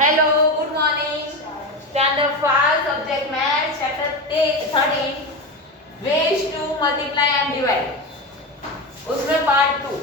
Hello, good morning. Standard 5 subject math chapter 13 ways to multiply and divide उसमें part 2।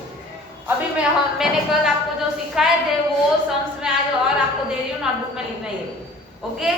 अभी मैंने कल आपको जो सिखाए थे वो सम्स में आज और आपको दे रही हूँ, नोटबुक में लिखना है। ओके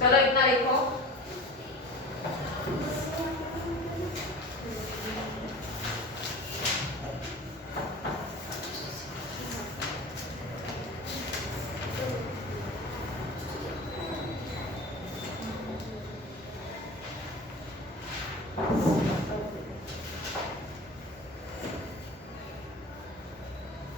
चलो इतना लिखो।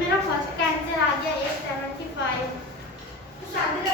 मेरा फर्स्ट का आंसर आ गया 875। तो शादी का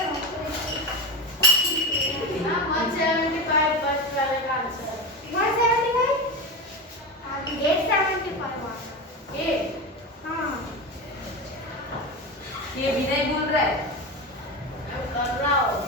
हां 175 फर्स्ट वाले का आंसर 175 875 8 हां ये विनय बोल रहा है, मैं कर रहा हूं।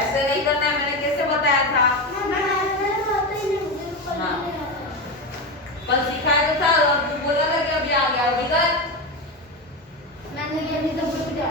ऐसे नहीं करना है, मैंने कैसे बताया था। कल सिखाया तो था और तू बोला था कि अभी आ गया, अभी कर। मैंने ये नहीं तो बोल दिया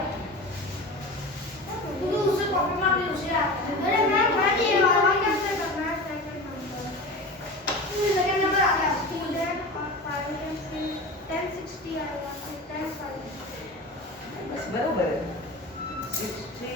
तू उससे कॉपी मार के उसे अरे मैं ये वाला कैसे करना है सेकंड नंबर आ गया स्कूल है 1060 आएगा 10 बस बरोबर है 60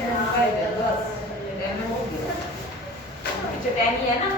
या 10 में हो गया, पीछे 10 ही है ना।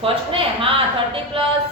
फर्स्ट में हाँ 30 plus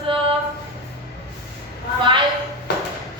5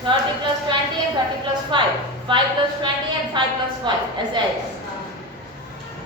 30 plus 20 and 30 plus 5 5 plus 20 and 5 plus 5 ऐसे है।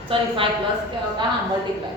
सॉरी 5 प्लस क्या होगा, हाँ मल्टीप्लाई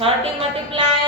30 मल्टीप्लाई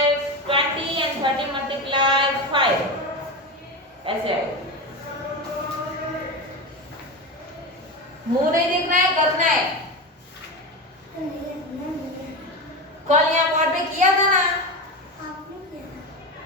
20 एंड 30 मल्टीप्लाई 5 ऐसे है। मुंह नहीं देखना है, करना है। कल यहाँ बोर्ड पे किया था ना,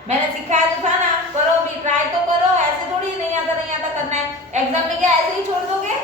मैंने सिखाया तो था ना, करो भी, ट्राई तो करो, ऐसे थोड़ी नहीं आता करना है। एग्जाम में क्या ऐसे ही छोड़ दोगे?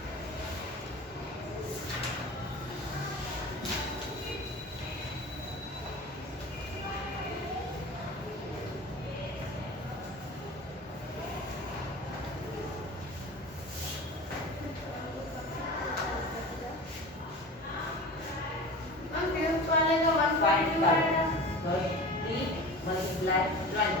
30 मल्टीप्लाई 20।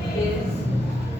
फिर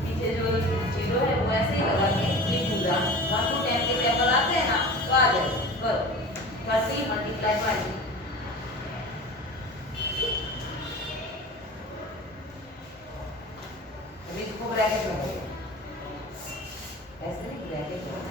पीछे जो जीरो है वो ऐसे ही लगा के 3 पूरा 1 to 10 के टेबल आते हैं ना तो आ जाए। करो 30 मल्टीप्लाई 20। अभी इसको ब्रैकेट लगाओ, ऐसे नहीं ब्रैकेट लगाओ।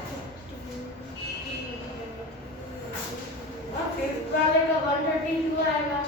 फिफ्थ वाले का 132 आएगा।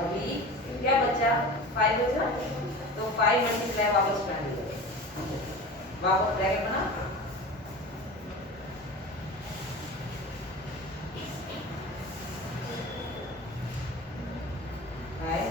अभी क्या बचा 5 बचा तो 5 मल्टीप्लाई वापस कर दो, वापस ब्रैकेट बना।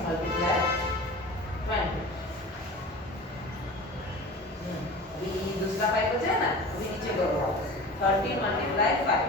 मल्टीप्लाई 20। अभी दूसरा 5 बचा है ना, अभी नीचे करो वापस 30 मल्टीप्लाई 5।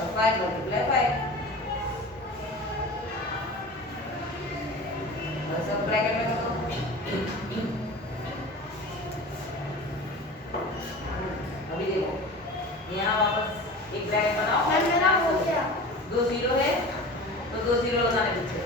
और 5 मल्टीप्लाई 5 और सब ब्रैकेट में करो। अभी देखो यहाँ वापस एक ब्रैकेट बनाओ। मेरा हो गया। 2 जीरो है तो 2 जीरो लगाने पीछे।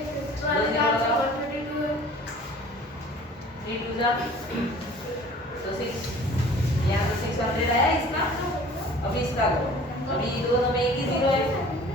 इस वाले का 132 है। 3 2 जा तो 6, यहाँ तो 600 आया इसका। अभी इसका करो, अभी दोनों में एक ही जीरो है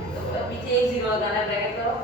तो पीछे एक जीरो लगाना है, ब्रैकेट करो,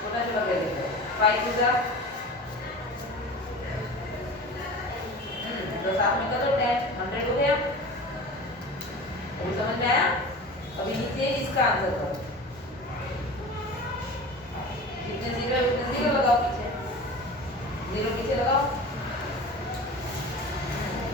छोटा छोटा ब्रैकेट करो। 5 2 जा तो साथ में करो 10 100 हो गया। अभी समझ में आया? अभी नीचे इसका आंसर करो, कितने जीरो है उतने जीरो लगाओ पीछे, जीरो पीछे लगाओ।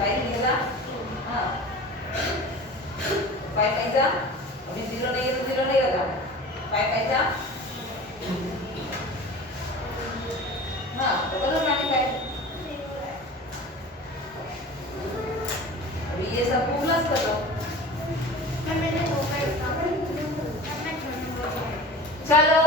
5 निकला, हाँ 5 पैसा, अभी जीरो नहीं है तो जीरो नहीं लगा, 5 पैसा, हाँ तो करो 25। अभी ये सब को प्लस करो। मैंने हो गया। चलो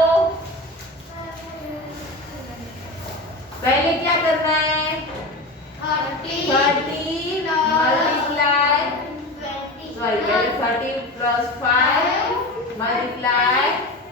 पहले क्या करना है? 30 मल्टीप्लाई 30 प्लस 5 मल्टीप्लाई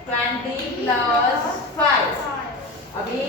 20 प्लस 5। अभी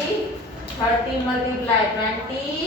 30 मल्टीप्लाई 20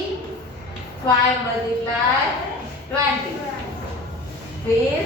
5 मल्टीप्लाई 20। फिर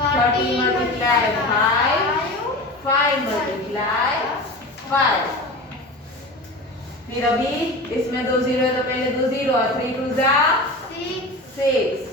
30 मल्टीप्लाई 5 5 मल्टीप्लाई 5। फिर अभी इसमें 2 जीरो है तो पहले 2 जीरो और 3 2 जा 6।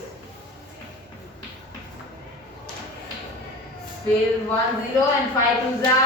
फिर 1 0 and 5 2 जा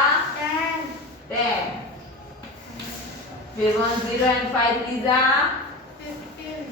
10। फिर 1 0 and 5 3 जा 15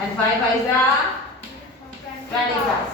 and 5 5 जा 25।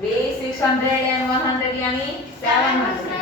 वे 600 and 100 यानी 700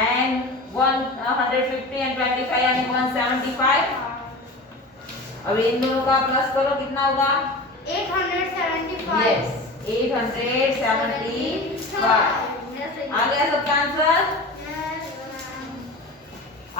and 150 and 25 यानी 175। अब इन दोनों का प्लस करो, कितना होगा? 875। यस 875। आ गया सबका आंसर?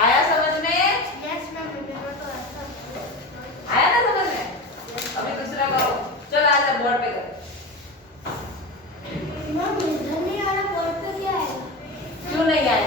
आया समझ में? आया ना समझ में? अभी दूसरा करो, चलो आजा बोर्ड पे करो। क्यों नहीं आए?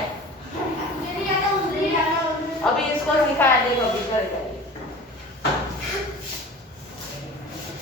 अभी इसको सिखाया, देखो अभी करेगा ये।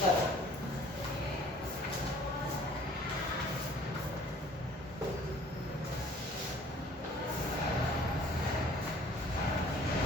चलो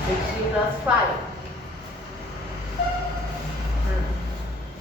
60 plus 5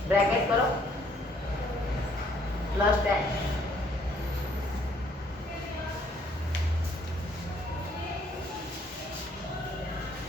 ब्रैकेट करो प्लस 10।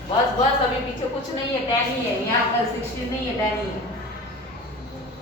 बस बस अभी पीछे कुछ नहीं है, 10 ही है यहाँ पर, 16 नहीं है, 10 ही है।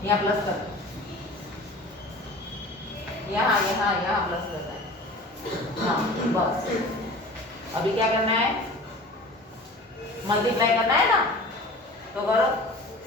यहाँ प्लस कर, यहाँ यहाँ यहाँ प्लस करना है। हाँ बस अभी क्या करना है? मल्टीप्लाई करना है ना, तो करो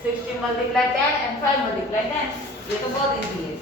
16 मल्टीप्लाई 10 and 5 मल्टीप्लाई 10। ये तो बहुत इजी है।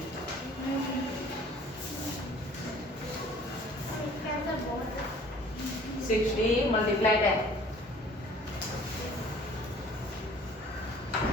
60 multiply 10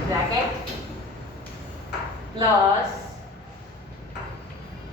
bracket plus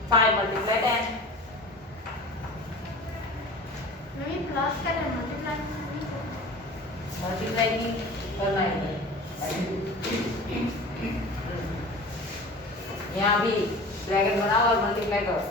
5 multiply 10 mummy plus का है मल्टीप्लाई multiply की करना है यहाँ भी ब्रैकेट बनाओ और मल्टीप्लाई करो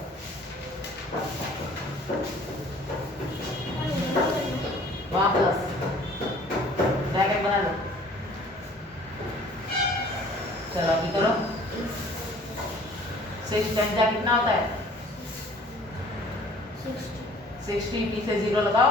वहाँ प्लस ब्रैकेट बना दो चलो अभी करो 6 टाइम्स जा कितना होता है 60 पीछे 0 लगाओ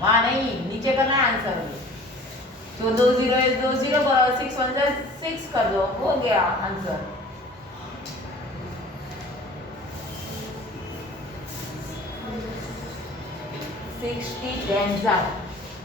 वहाँ नहीं नीचे करना है आंसर तो 2 0 है 2 0 6 1 6 कर दो हो गया आंसर सिक्सटी टेन जा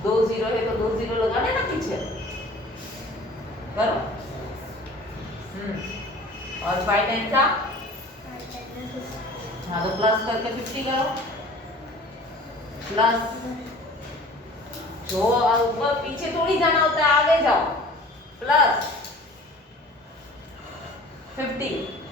2 0 है तो 2 0 लगाने ना पीछे करो और 5 टेन जा हाँ तो प्लस करके 50 करो प्लस जो ऊपर पीछे थोड़ी जाना होता है आगे जाओ प्लस 50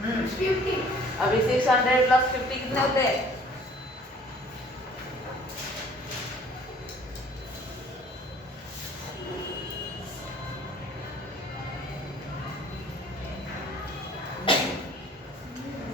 50 अभी 600 प्लस 50 कितने होते हैं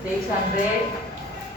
सिक्स हंड्रेड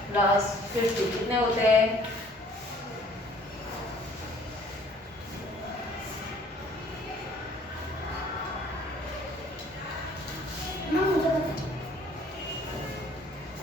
प्लस 50 कितने होते हैं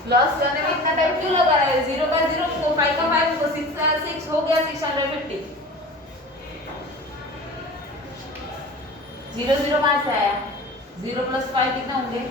प्लस करने में इतना टाइम क्यों लगा रहा है 0 का 0 को 5 का 5 को 6 का 6 हो गया 650 0 0 कहाँ से आया 0 प्लस 5 कितना होंगे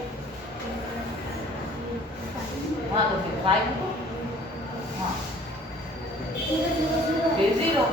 हाँ तो फिर 5 को हाँ फिर 0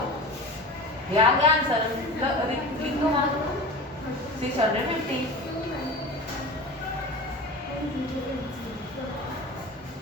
ये आ गया आंसर लिख दो वहाँ 650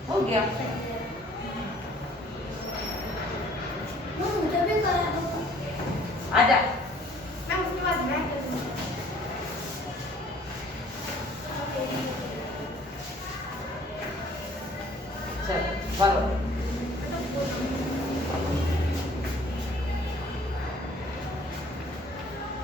हो गया मुझे भी करा आजा मैं उसके बाद मैं करूँगी चल बोलो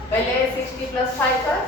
पहले 60 प्लस 5 कर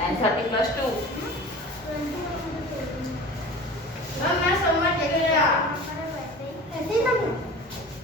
and 30 plus 2 मैं समझ गया ऐसे ही ना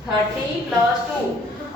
30 प्लस 2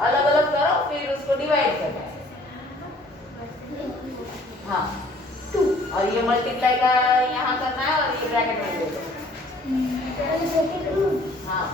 अलग अलग करो फिर उसको डिवाइड करो हाँ 2 और ये मल्टीप्लाई का यहाँ करना है और ये ब्रैकेट में दे दो हाँ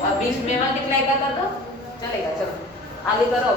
और बीच में मल्टीप्लाई का कर दो चलेगा चलो आगे करो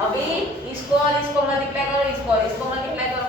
अभी इसको और इसको मल्टीप्लाई करो इसको और इसको मल्टीप्लाई करो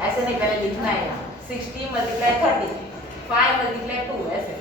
ऐसे नहीं पहले लिखना है यहाँ 60 मल्टीप्लाई 30 5 मल्टीप्लाई 2 ऐसे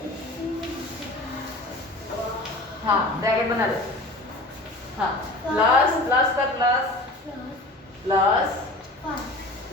हाँ ब्रैकेट बना दो हाँ प्लस प्लस का प्लस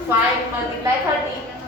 5 मल्टीप्लाई 30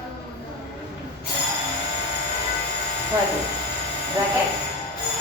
ब्रैकेट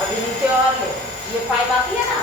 अभी नीचे और ले ये 5 बाकी है ना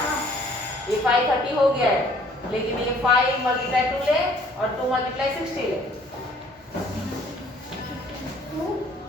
ये 5 30 हो गया है लेकिन ये 5 मल्टीप्लाई 2 ले और 2 मल्टीप्लाई 60 ले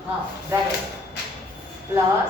हाँ ब्रैकेट प्लस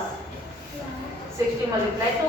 60 मल्टीप्लाई 2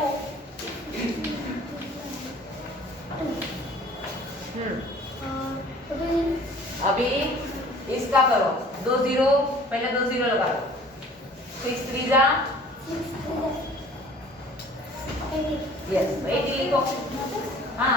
अभी इसका करो 2 0 पहले 2 0 लगा दो 6 3 जा यस 80 लिखो हाँ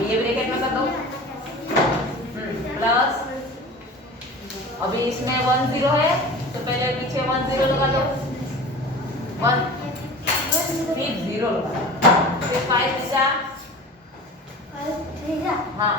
ये ब्रैकेट में कर दो प्लस अभी इसमें 1 0 है तो पहले पीछे 1 0 लगा दो 1 फिर 0 लगा दो फिर 5 जा हाँ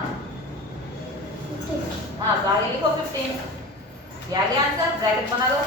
हाँ तो आगे लिखो 15 ये आ गया आंसर ब्रैकेट बना दो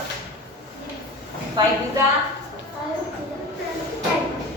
5 जा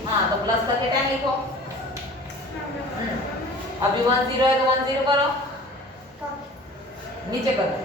हाँ तो प्लस करके 10 लिखो अभी 1 0 है तो 1 0 करो, नीचे करो,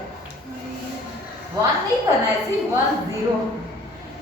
1 नहीं करना है, सिर्फ 1 0।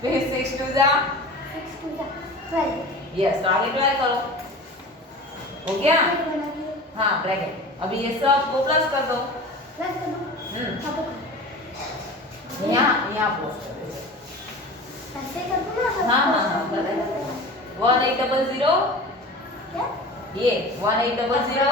फिर 6 2 जा 12 यस, तो आगे ट्राई करो, हो गया। हाँ ब्रैकेट, अभी ये सब को प्लस कर दो, यहाँ प्लस कर दो। ऐसे कर दो ना। हाँ कर दे। 1800 क्या? ये 1800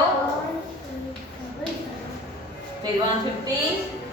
फिर 150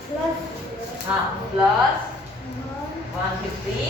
प्लस हाँ plus 150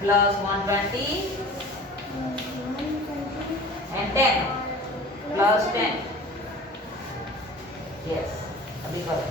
plus 120 and 10 plus 10 yes अभी करो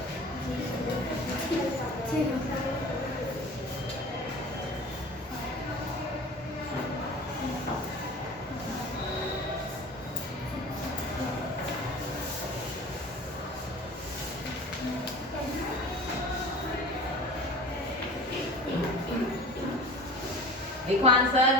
लिखो आंसर।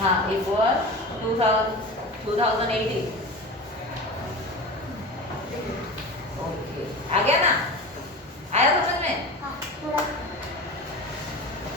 हाँ it was 2018 ओके आ गया ना, आया समझ में?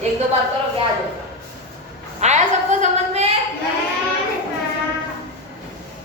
एक दो बार करो क्या आ जाएगा, आया सबको समझ में?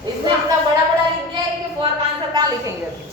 इसमें इतना बड़ा बड़ा लिख दिया है कि 4 का आंसर कहाँ लिखेंगे अभी?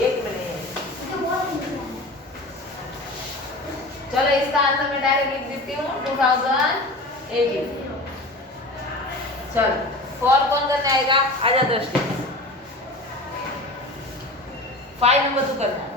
एक मिनट, चलो इसका आंसर मैं डायरेक्ट लिख देती हूँ 2018। चलो 4 कौन करने आएगा, आजा दृष्टि। 5 नंबर तू करना है।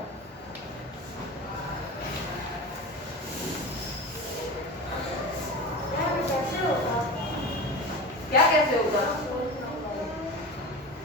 क्या कैसे होगा,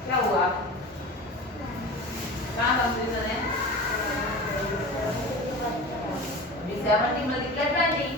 क्या हुआ, कहाँ कंफ्यूजन है? 70 मल्टीप्लाई 20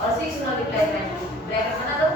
और 6 मल्टीप्लाई 20 ब्रैकेट बना दो।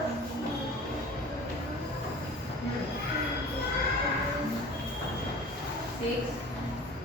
6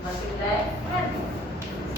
मल्टीप्लाई 20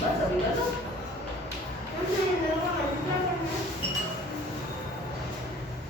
बस अभी कर दो।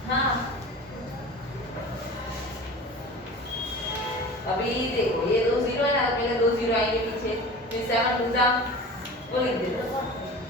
हाँ अभी देखो ये 2 0 है ना, पहले 2 0 आएंगे पीछे, फिर 7 2 जा वो लिख दो।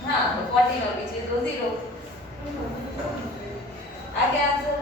हाँ तो 14 और पीछे 2 0 आ गया आंसर।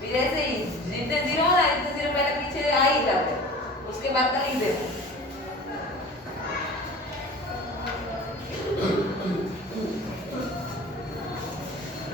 फिर ऐसे ही जितने 0 ना इतने 0 पहले पीछे आ ही जाते, उसके बाद का लिख देना।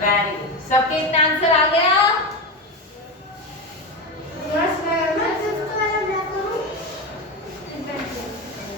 वेरी सबके इतना आंसर आ गया।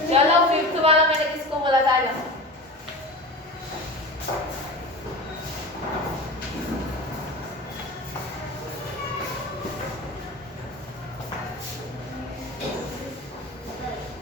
चलो 5th वाला मैंने किसको बोला था, आजा।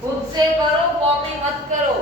खुद से करो, कॉपी मत करो।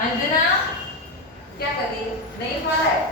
अंजना क्या कर रही है, नहीं पढ़ा है?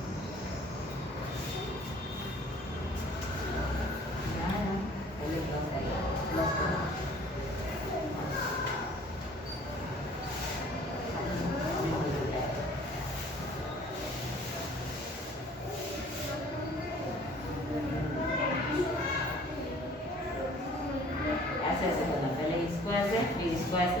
इसको ऐसे,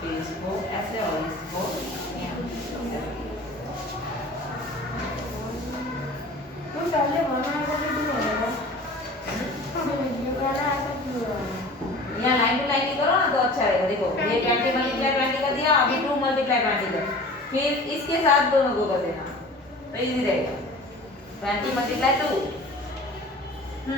फिर इसको ऐसे और इसको पहले बनाया यहाँ लाइन टू लाइन करो ना तो अच्छा रहेगा। देखो ये 20 मल्टीप्लाई 20 कर दिया, अभी 2 मल्टीप्लाई 20 कर, फिर इसके साथ दोनों को कर देना तो इजी रहेगा। 20 मल्टीप्लाई 2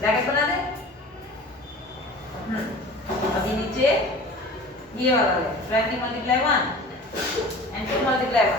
ब्रैकेट बना दे। अभी नीचे ये वाला है 20 मल्टीप्लाई 1 एंड 2 मल्टीप्लाई 1।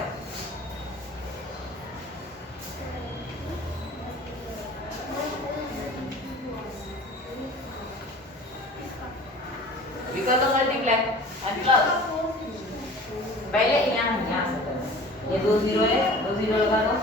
यहाँ से करना है। ये 2 0 है, 2 0 लगा दो।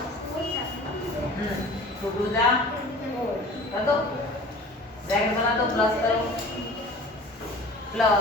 2 2 जा कर दो, ब्रैकेट बना दो, प्लस करो, प्लस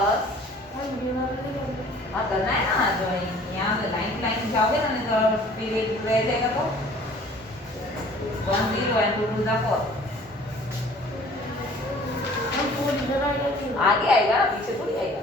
हाँ करना है ना, जो यहाँ से लाइन लाइन जाओगे ना, नहीं तो फिर एक रह जाएगा। तो 1 0 and 2 2 जा 4 आगे आएगा, पीछे थोड़ी आएगा।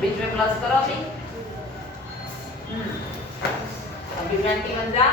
बीच में प्लस करो अभी। अभी 21 जा।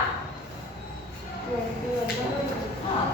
हाँ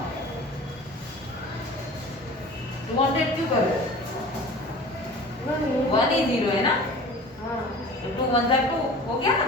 200 क्यों कर रहे हो? 1 ही 0 है ना, तो 2 1 जा 2 हो गया ना,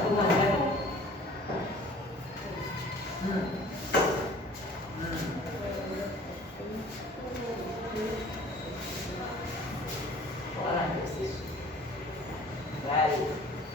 2 1 जा 2।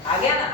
आ गया ना,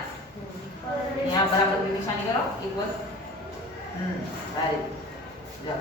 यहाँ बराबर की निशानी करो, इक्वल। वेरी गुड,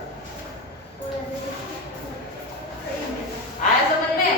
आया समझ में?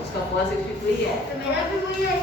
उसका 462 ही है, तो मेरा भी वही है।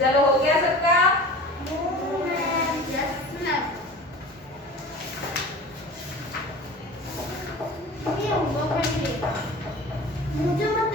चलो हो गया सबका।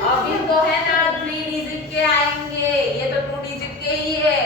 अभी तो है ना 3 डिजिट के आएंगे, ये तो 2 डिजिट के ही है।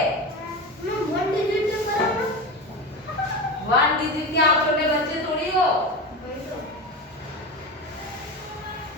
1 डिजिट के आप छोटे बच्चे थोड़ी हो।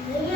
नहीं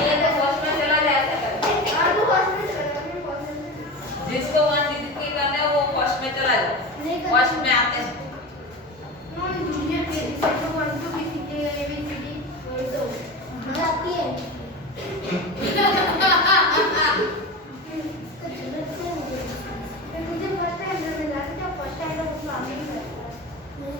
ये तो फर्स्ट में चला जाता है, जिसको 1 डिजिट के करना है वो फर्स्ट में चला जाए, फर्स्ट में आते हैं।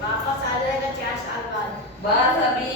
वापस आ जाएगा 4 साल बाद। बस अभी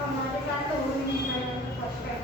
हमारे साथ तो वो नहीं है, फर्स्ट टाइम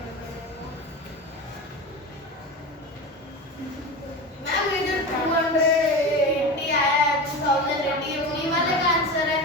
मैम इधर 280 आया है, 2080 ये उन्हीं वाले का आंसर है।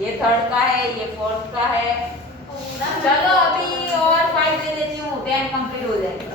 ये थर्ड का है, ये फोर्थ का है। चलो अभी और 5 दे देती हूँ, 10 कंप्लीट हो जाएगा।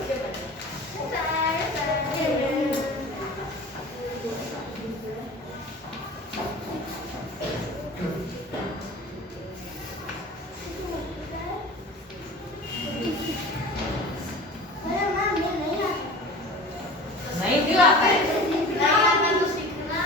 नहीं क्यों आता है? नहीं आता तो सीखना,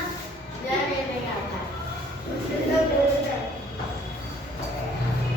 नहीं आता।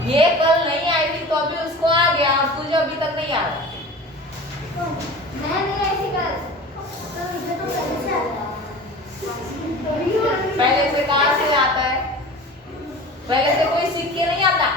ये कल नहीं आई थी तो अभी उसको आ गया, और तुझे अभी तक नहीं आ रहा। मैं नहीं आई थी कल, तो मुझे तो पहले से आता है। पहले से कहाँ से आता है? पहले से कोई सीख के नहीं आता।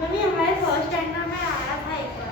मम्मी हमारे फर्स्ट स्टैंडर्ड में आया था एक बार।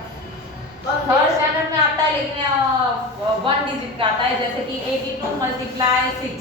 थर्ड स्टैंडर्ड में आता है, लेकिन 1 डिजिट का आता है, जैसे कि 82 मल्टीप्लाई 6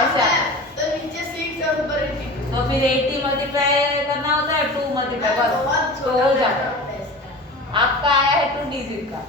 ऐसा। तो नीचे 6 और ऊपर 82। तो फिर 80 मल्टीप्लाई करना होता है, 2 मल्टीप्लाई बस तो हो जाता है। आपका आया है 2 डिजिट का।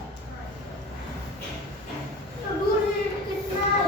तो 2 डिजिट कितना है?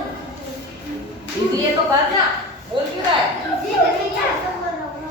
इसलिए तो कर ना, बोल क्यों रहा है? इजी नहीं क्या ऐसा बोल रहा हूं ना।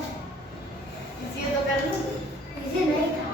इजी तो कर लूं। इजी नहीं था।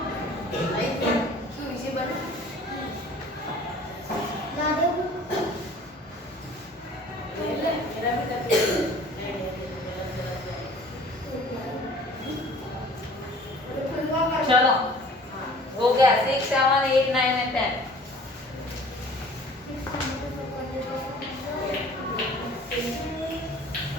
नहीं था। क्यों इजी बना? ना दे। मेरा भी कर